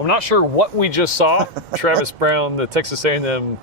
I'm not sure what we just saw. Travis Brown, the Texas A&M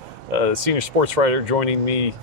senior sportswriter, joining me.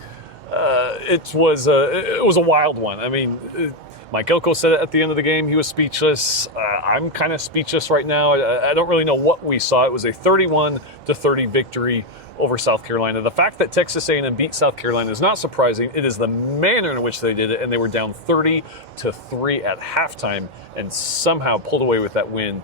It was a wild one. I mean, Mike Elko said it at the end of the game. He was speechless. I'm kind of speechless right now. I don't really know what we saw. It was a 31-30 victory over South Carolina. The fact that Texas A&M beat South Carolina is not surprising. It is the manner in which they did it, and they were down 30-3 at halftime and somehow pulled away with that win.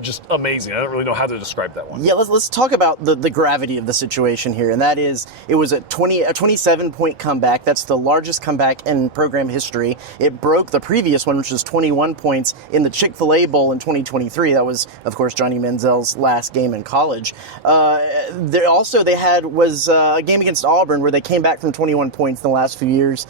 Just amazing. I don't really know how to describe that one. Yeah, let's talk about the gravity of the situation here, and that is it was a 27-point comeback. That's the largest comeback in program history. It broke the previous one, which was 21 points in the Chick-fil-A Bowl in 2023. That was, of course, Johnny Manziel's last game in college. They had a game against Auburn where they came back from 21 points in the last few years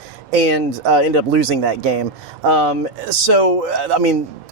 and ended up losing that game.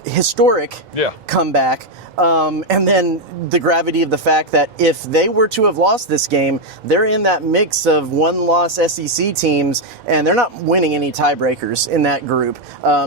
Historic comeback. And then the gravity of the fact that if they were to have lost this game, they're in that mix of one-loss SEC teams, and they're not winning any tiebreakers in that group.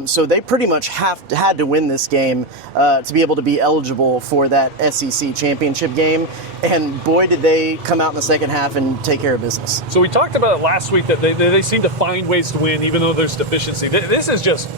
So they pretty much had to win this game to be able to be eligible for that SEC championship game. And boy, did they come out in the second half and take care of business. So we talked about it last week that they seem to find ways to win, even though there's deficiency. This is just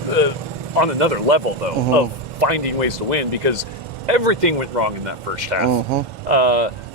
on another level, though, of finding ways to win, because everything went wrong in that first half.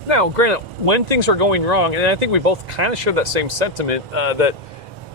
Now, granted, when things are going wrong, and I think we both kind of share that same sentiment, that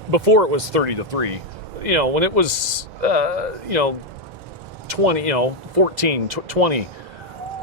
before it was 30-3, when it was, 20, 14, 20,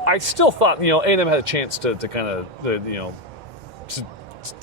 I still thought, A&M had a chance to kind of, to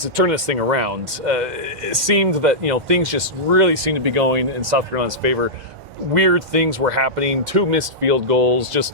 turn this thing around. It seemed that, things just really seemed to be going in South Carolina's favor. Weird things were happening, 2 missed field goals,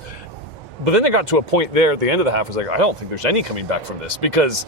but then they got to a point there at the end of the half. It was like, I don't think there's any coming back from this, because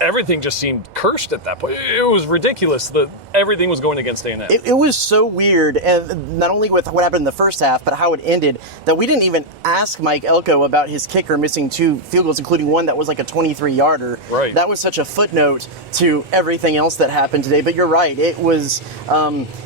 everything just seemed cursed at that point. It was ridiculous that everything was going against A&M. It was so weird, and not only with what happened in the first half, but how it ended, that we didn't even ask Mike Elko about his kicker missing 2 field goals, including one that was like a 23-yarder. Right. That was such a footnote to everything else that happened today. But you're right. It was,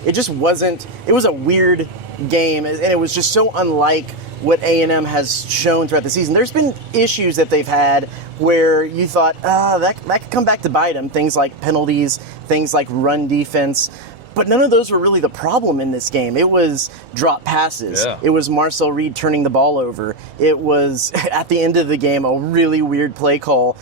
it just wasn't, it was a weird game, and it was just so unlike what A&M has shown throughout the season. There's been issues that they've had where you thought, that could come back to bite them. Things like penalties, things like run defense. But none of those were really the problem in this game. It was drop passes. Yeah. It was Marcel Reed turning the ball over. It was, at the end of the game, a really weird play call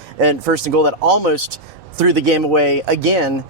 and first and goal that almost threw the game away again.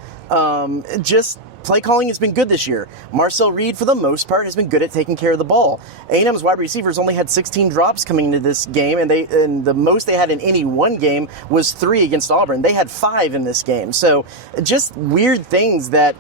Play calling has been good this year. Marcel Reed, for the most part, has been good at taking care of the ball. A&M's wide receivers only had 16 drops coming into this game, and the most they had in any one game was 3 against Auburn. They had 5 in this game. So just weird things that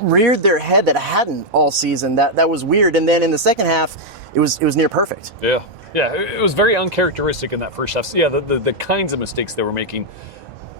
reared their head that hadn't all season. That was weird. And then in the second half, it was near perfect. Yeah, it was very uncharacteristic in that first half. So, the kinds of mistakes they were making.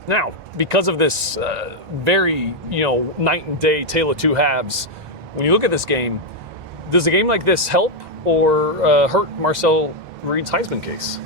Now, because of this very, night and day tale of two halves, when you look at this game, does a game like this help or hurt Marcel Reed's Heisman case?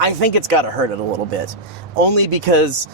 I think it's got to hurt it a little bit, only because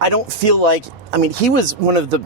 I don't feel like, he was one of the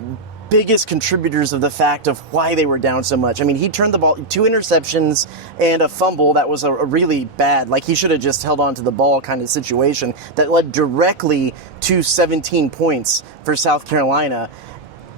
biggest contributors of the fact of why they were down so much. He turned the ball, 2 interceptions and a fumble that was a really bad, he should have just held on to the ball kind of situation that led directly to 17 points for South Carolina.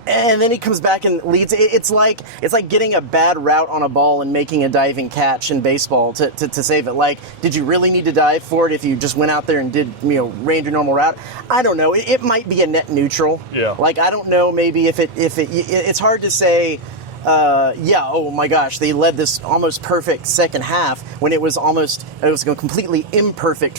And then he comes back and leads. It's like getting a bad route on a ball and making a diving catch in baseball to save it. Did you really need to dive for it if you just went out there and did, ran your normal route? I don't know. It might be a net neutral. Yeah. I don't know. Maybe if it's hard to say. Oh my gosh, they led this almost perfect second half when it was a completely imperfect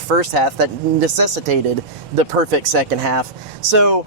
first half that necessitated the perfect second half. So,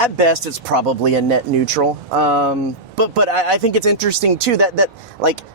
at best, it's probably a net neutral. But I think it's interesting, too, that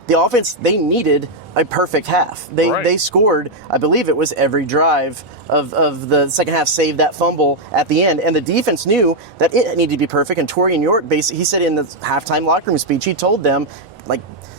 the offense, they needed a perfect half. They scored, I believe it was every drive of the second half, save that fumble at the end. And the defense knew that it needed to be perfect. And Torian York, he said in the halftime locker room speech, he told them,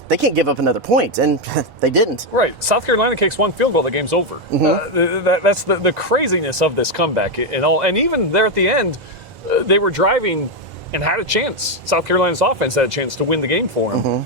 they can't give up another point, and they didn't. Right. South Carolina kicks 1 field goal, the game's over. That's the craziness of this comeback and all. And even there at the end, they were driving, and had a chance. South Carolina's offense had a chance to win the game for them.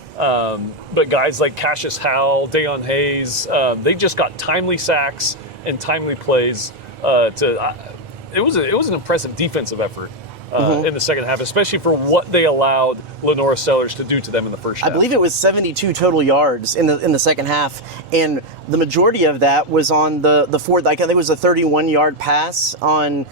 But guys like Cassius Howell, Dayon Hayes, they just got timely sacks and timely plays. It was an impressive defensive effort in the second half, especially for what they allowed Lenora Sellers to do to them in the first half. I believe it was 72 total yards in the second half, and the majority of that was on the fourth. I think it was a 31-yard pass on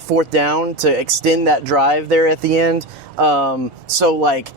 fourth down to extend that drive there at the end. So like,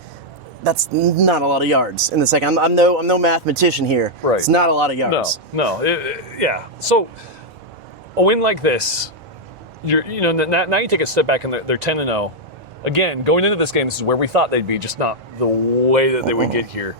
that's not a lot of yards in the second. I'm no mathematician here. Right. It's not a lot of yards. No. Yeah. So a win like this, now you take a step back and they're 10-0. Again, going into this game, this is where we thought they'd be, just not the way that they would get here.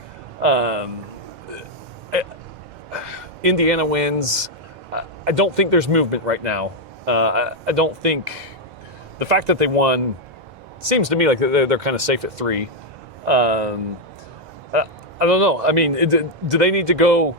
Indiana wins. I don't think there's movement right now. I don't think the fact that they won seems to me like they're kind of safe at 3. I don't know. I mean, do they need to go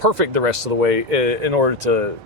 perfect the rest of the way in order to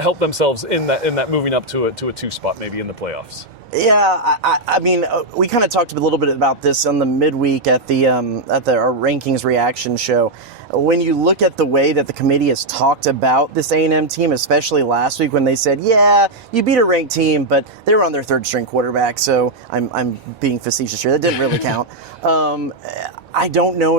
help themselves in that moving up to a 2 spot maybe in the playoffs? Yeah, I mean, we kind of talked a little bit about this on the midweek at our rankings reaction show. When you look at the way that the committee has talked about this A&M team, especially last week when they said, yeah, you beat a ranked team, but they were on their third string quarterback, so I'm being facetious here. That didn't really count. I don't know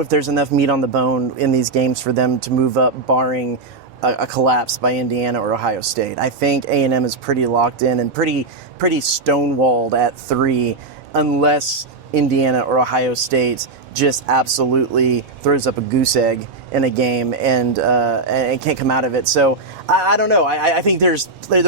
if there's enough meat on the bone in these games for them to move up, barring a collapse by Indiana or Ohio State. I think A&M is pretty locked in and pretty stonewalled at 3, unless Indiana or Ohio State just absolutely throws up a goose egg in a game and can't come out of it. So I don't know. I think they're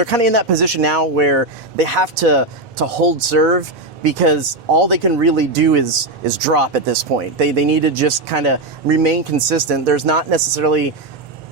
kind of in that position now where they have to hold serve, because all they can really do is drop at this point. They need to just kind of remain consistent. There's not necessarily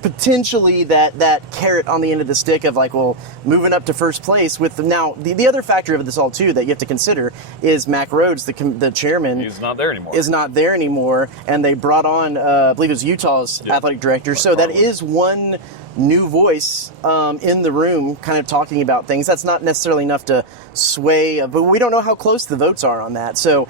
potentially that carrot on the end of the stick of like, well, moving up to first place with now the other factor of this all too that you have to consider is Mac Rhodes, the chairman, is not there anymore, and they brought on I believe it was Utah's athletic director. So that is one new voice in the room kind of talking about things. That's not necessarily enough to sway, but we don't know how close the votes are on that. So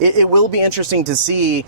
it will be interesting to see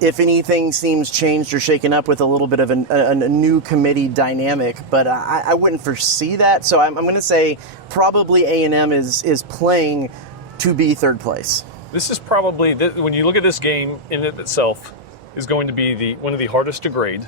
if anything seems changed or shaken up with a little bit of a new committee dynamic, but I wouldn't foresee that. So I'm going to say probably A&M is playing to be third place. This is probably, when you look at this game in it itself, is going to be one of the hardest to grade.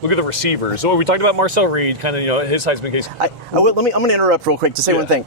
Look at the receivers. So we talked about Marcel Reed, kind of his Heisman case. I'm going to interrupt real quick to say one thing.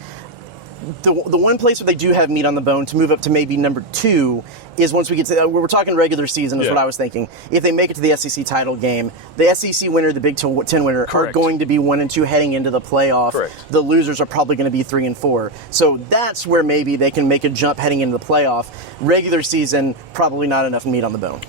The one place where they do have meat on the bone to move up to maybe number 2 is once we get to, we're talking regular season is what I was thinking. If they make it to the SEC title game, the SEC winner, the Big 10 winner are going to be 1 and 2 heading into the playoff. Correct. The losers are probably going to be 3 and 4. So that's where maybe they can make a jump heading into the playoff. Regular season, probably not enough meat on the bone.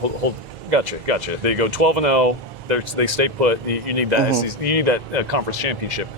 Gotcha. They go 12-0. They stay put. You need that SEC, you need that conference championship.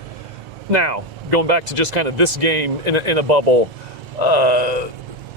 Now, going back to just kind of this game in a bubble,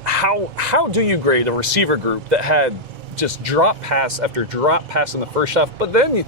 how do you grade a receiver group that had just drop pass after drop pass in the first half? But then,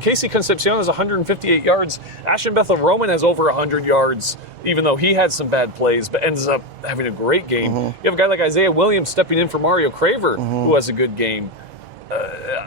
Casey Concepcion has 158 yards. Ashton Bethel-Roman has over 100 yards, even though he had some bad plays, but ends up having a great game. You have a guy like Isaiah Williams stepping in for Mario Craver, who has a good game.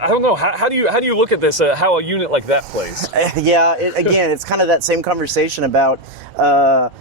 I don't know. How do you look at this? How a unit like that plays? It's kind of that same conversation about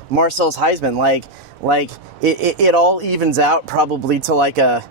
Marcel's Heisman. Like it all evens out probably to like a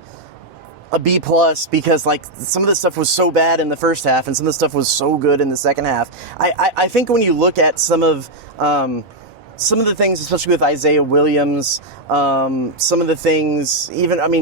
B plus, because like some of the stuff was so bad in the first half and some of the stuff was so good in the second half. I think when you look at some of the things, especially with Isaiah Williams, some of the things,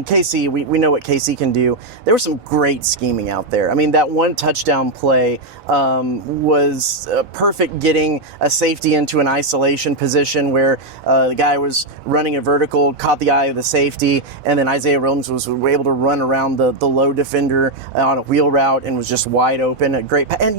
Casey, we know what Casey can do. There was some great scheming out there. That one touchdown play was perfect, getting a safety into an isolation position where the guy was running a vertical, caught the eye of the safety, and then Isaiah Williams was able to run around the low defender on a wheel route and was just wide open. A great and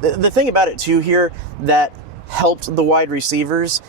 the thing about it too here that helped the wide receivers,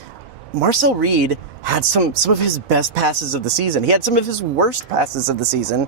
Marcel Reed had some of his best passes of the season. He had some of his worst passes of the season,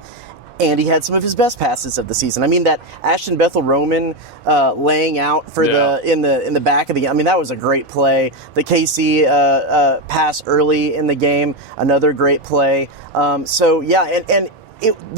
And he had some of his best passes of the season. I mean, that Ashton Bethel Roman laying out for in the back of the. I mean, that was a great play. The KC pass early in the game, another great play. The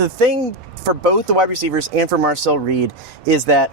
thing for both the wide receivers and for Marcel Reed is that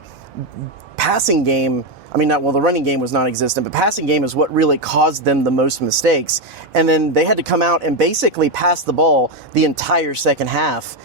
passing game. I mean, the running game was non-existent, but passing game is what really caused them the most mistakes. And then they had to come out and basically pass the ball the entire second half.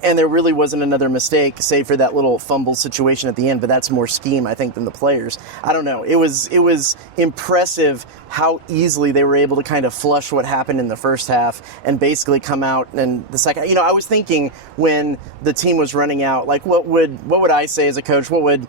And there really wasn't another mistake, save for that little fumble situation at the end. But that's more scheme, I think, than the players. I don't know. It was impressive how easily they were able to kind of flush what happened in the first half and basically come out in the second. I was thinking when the team was running out, like, what would I say as a coach? What would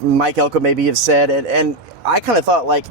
Mike Elko maybe have said? And I kind of thought, like,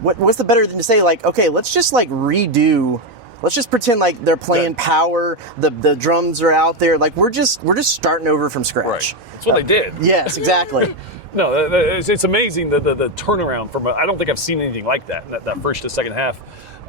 what's the better than to say, like, okay, let's just like redo. Let's just pretend like they're playing power. The drums are out there. Like we're just starting over from scratch. Right. That's what they did. Yes, exactly. No, it's amazing the turnaround from. I don't think I've seen anything like that in that first to second half.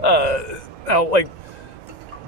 Now, like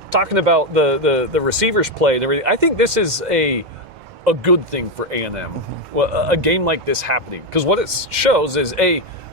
talking about the receivers play and everything, I think this is a good thing for A&M. Mm-hmm. Well, a game like this happening, because what it shows is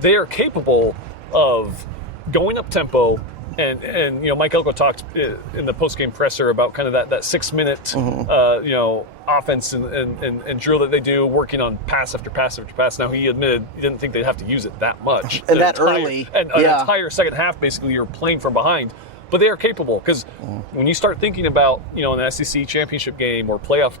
they are capable of going up tempo. And Mike Elko talked in the post-game presser about kind of that 6-minute mm-hmm. Offense and drill that they do, working on pass after pass after pass. Now he admitted he didn't think they'd have to use it that much and that early, and an entire second half basically you're playing from behind. But they are capable because when you start thinking about an SEC championship game or playoff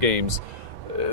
games,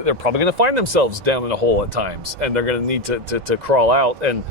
they're probably going to find themselves down in a hole at times, and they're going to need to crawl out. And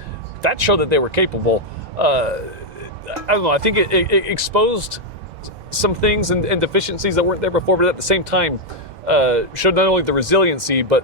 that showed that they were capable. I don't know. I think it exposed some things and deficiencies that weren't there before, but at the same time showed not only the resiliency, but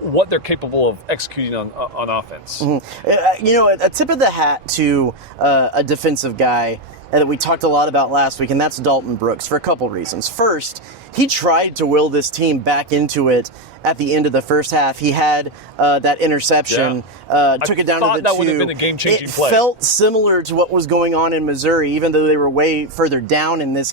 what they're capable of executing on offense. Mm-hmm. A tip of the hat to a defensive guy that we talked a lot about last week, and that's Dalton Brooks for a couple reasons. First, he tried to will this team back into it at the end of the first half. He had that interception, took it down to the 2. That would have been a game-changing play. It felt similar to what was going on in Missouri, even though they were way further down in this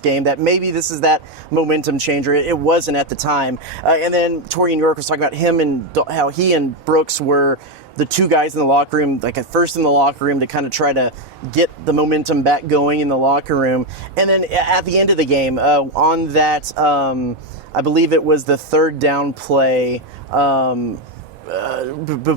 game, that maybe this is that momentum changer. It wasn't at the time. And then Torian York was talking about him and how he and Brooks were the two guys in the locker room, like at first in the locker room to kind of try to get the momentum back going in the locker room. And then at the end of the game, on that, I believe it was the third down play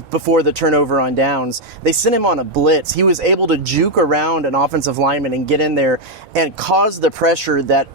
before the turnover on downs, they sent him on a blitz. He was able to juke around an offensive lineman and get in there and cause the pressure that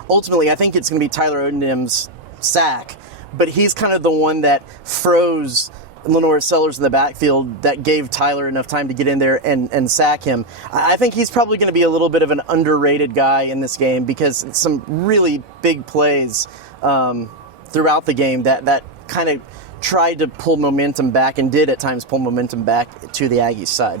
ultimately I think it's going to be Tyler Odenim's sack. But he's kind of the one that froze Lenore Sellers in the backfield that gave Tyler enough time to get in there and sack him. I think he's probably going to be a little bit of an underrated guy in this game because some really big plays throughout the game that kind of tried to pull momentum back and did at times pull momentum back to the Aggies side.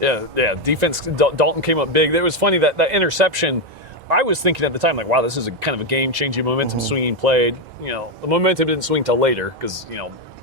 Yeah. Defense, Dalton came up big. It was funny that interception, I was thinking at the time, like, wow, this is a kind of a game-changing momentum swinging play. The momentum didn't swing till later because,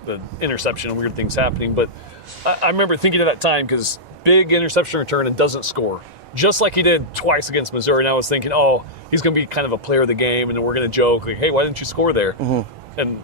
the interception and weird things happening. But I remember thinking at that time because big interception return and doesn't score. Just like he did twice against Missouri. And I was thinking, he's going to be kind of a player of the game and then we're going to joke, like, hey, why didn't you score there? Mm-hmm. And,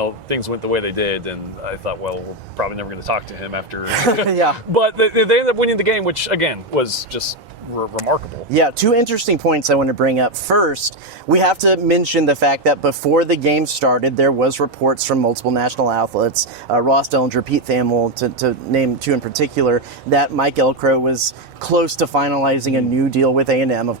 things went the way they did. And I thought, well, we're probably never going to talk to him after. Yeah. But they ended up winning the game, which, again, was just remarkable. Yeah, two interesting points I want to bring up. First, we have to mention the fact that before the game started, there was reports from multiple national outlets, Ross Dellinger, Pete Thamel, to name two in particular, that Mike Elko was close to finalizing a new deal with A&M. Of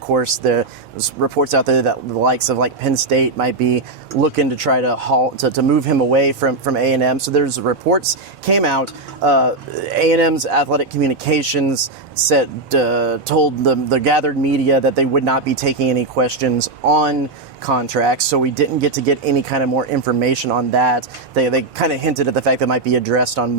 course, there's reports out there that the likes of like Penn State might be looking to try to move him away from A&M. So there's reports came out. A&M's athletic communications told the gathered media that they would not be taking any questions on contracts, so we didn't get any kind of more information on that. They kind of hinted at the fact that might be addressed on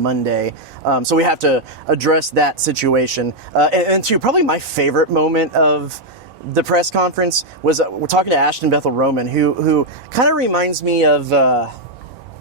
Monday. So we have to address that situation. And two, probably my favorite moment of the press conference was we're talking to Ashton Bethel Roman, who kind of reminds me of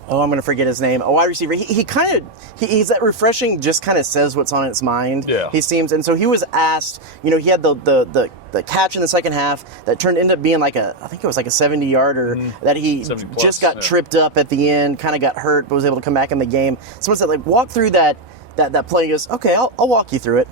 Oh, I'm going to forget his name. A wide receiver. He's that refreshing, just kind of says what's on its mind. Yeah. He seems, and so he was asked, he had the catch in the second half that ended up being I think it was like a 70-yarder that he just got tripped up at the end, kind of got hurt, but was able to come back in the game. Someone said, walk through that play. He goes, okay, I'll walk you through it.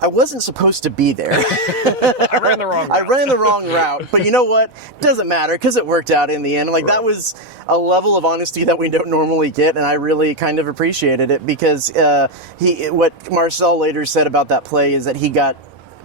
I wasn't supposed to be there. I ran the wrong route. I ran the wrong route. But you know what? Doesn't matter because it worked out in the end. That was a level of honesty that we don't normally get, and I really kind of appreciated it because what Marcel later said about that play is that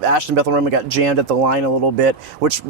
Ashton Bethel-Roman got jammed at the line a little bit, which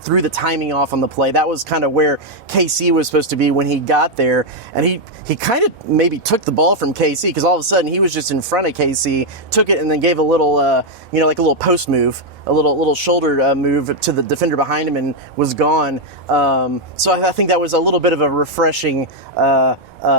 threw the timing off on the play. That was kind of where KC was supposed to be when he got there, and he kind of maybe took the ball from KC because all of a sudden he was just in front of KC, took it and then gave a little, like a little post move, a little shoulder move to the defender behind him and was gone. So I think that was a little bit of a refreshing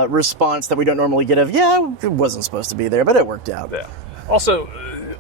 response that we don't normally get of, it wasn't supposed to be there, but it worked out. Yeah. Also,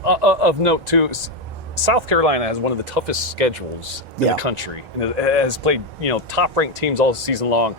of note too, South Carolina has one of the toughest schedules in the country, and it has played top-ranked teams all season long,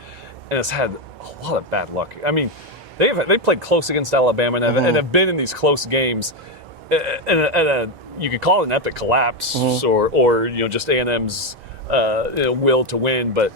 and has had a lot of bad luck. I mean, they played close against Alabama and have been in these close games, and you could call it an epic collapse or just A&M's will to win, but.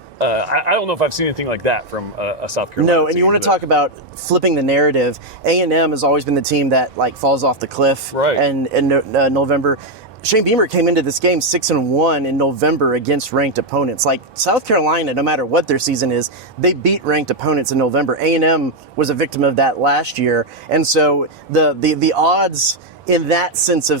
I don't know if I've seen anything like that from a South Carolina No, and you want to talk about flipping the narrative. A&M has always been the team that falls off the cliff in November. Shane Beamer came into this game 6-1 in November against ranked opponents. South Carolina, no matter what their season is, they beat ranked opponents in November. A&M was a victim of that last year, and so the odds in that sense of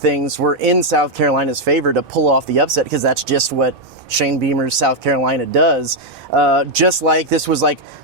things were in South Carolina's favor to pull off the upset because that's just what Shane Beamer's South Carolina does. Just like this was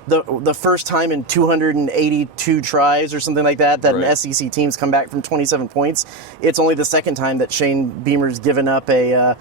the first time in 282 tries or something like that an SEC team's come back from 27 points. It's only the second time that Shane Beamer's given up a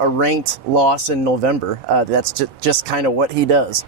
ranked loss in November. That's just kind of what he does.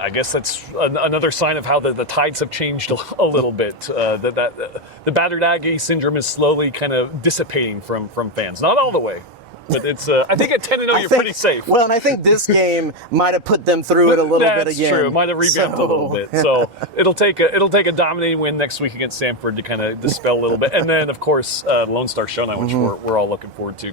I guess that's another sign of how the tides have changed a little bit. The battered Aggie syndrome is slowly kind of dissipating from fans. Not all the way, but it's. I think at 10-0 you're pretty safe. Well, and I think this game might have put them through it a little bit again. That's true. It might have revamped a little bit. So it'll take a dominating win next week against Samford to kind of dispel a little bit, and then of course Lone Star Showdown, which we're all looking forward to,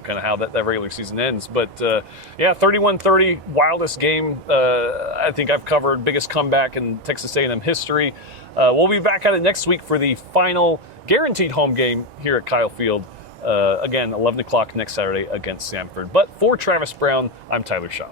kind of how that regular season ends. But 31-30, wildest game I think I've covered, biggest comeback in Texas A&M history. We'll be back at it next week for the final guaranteed home game here at Kyle Field. Again, 11 o'clock next Saturday against Samford. But for Travis Brown, I'm Tyler Shaw.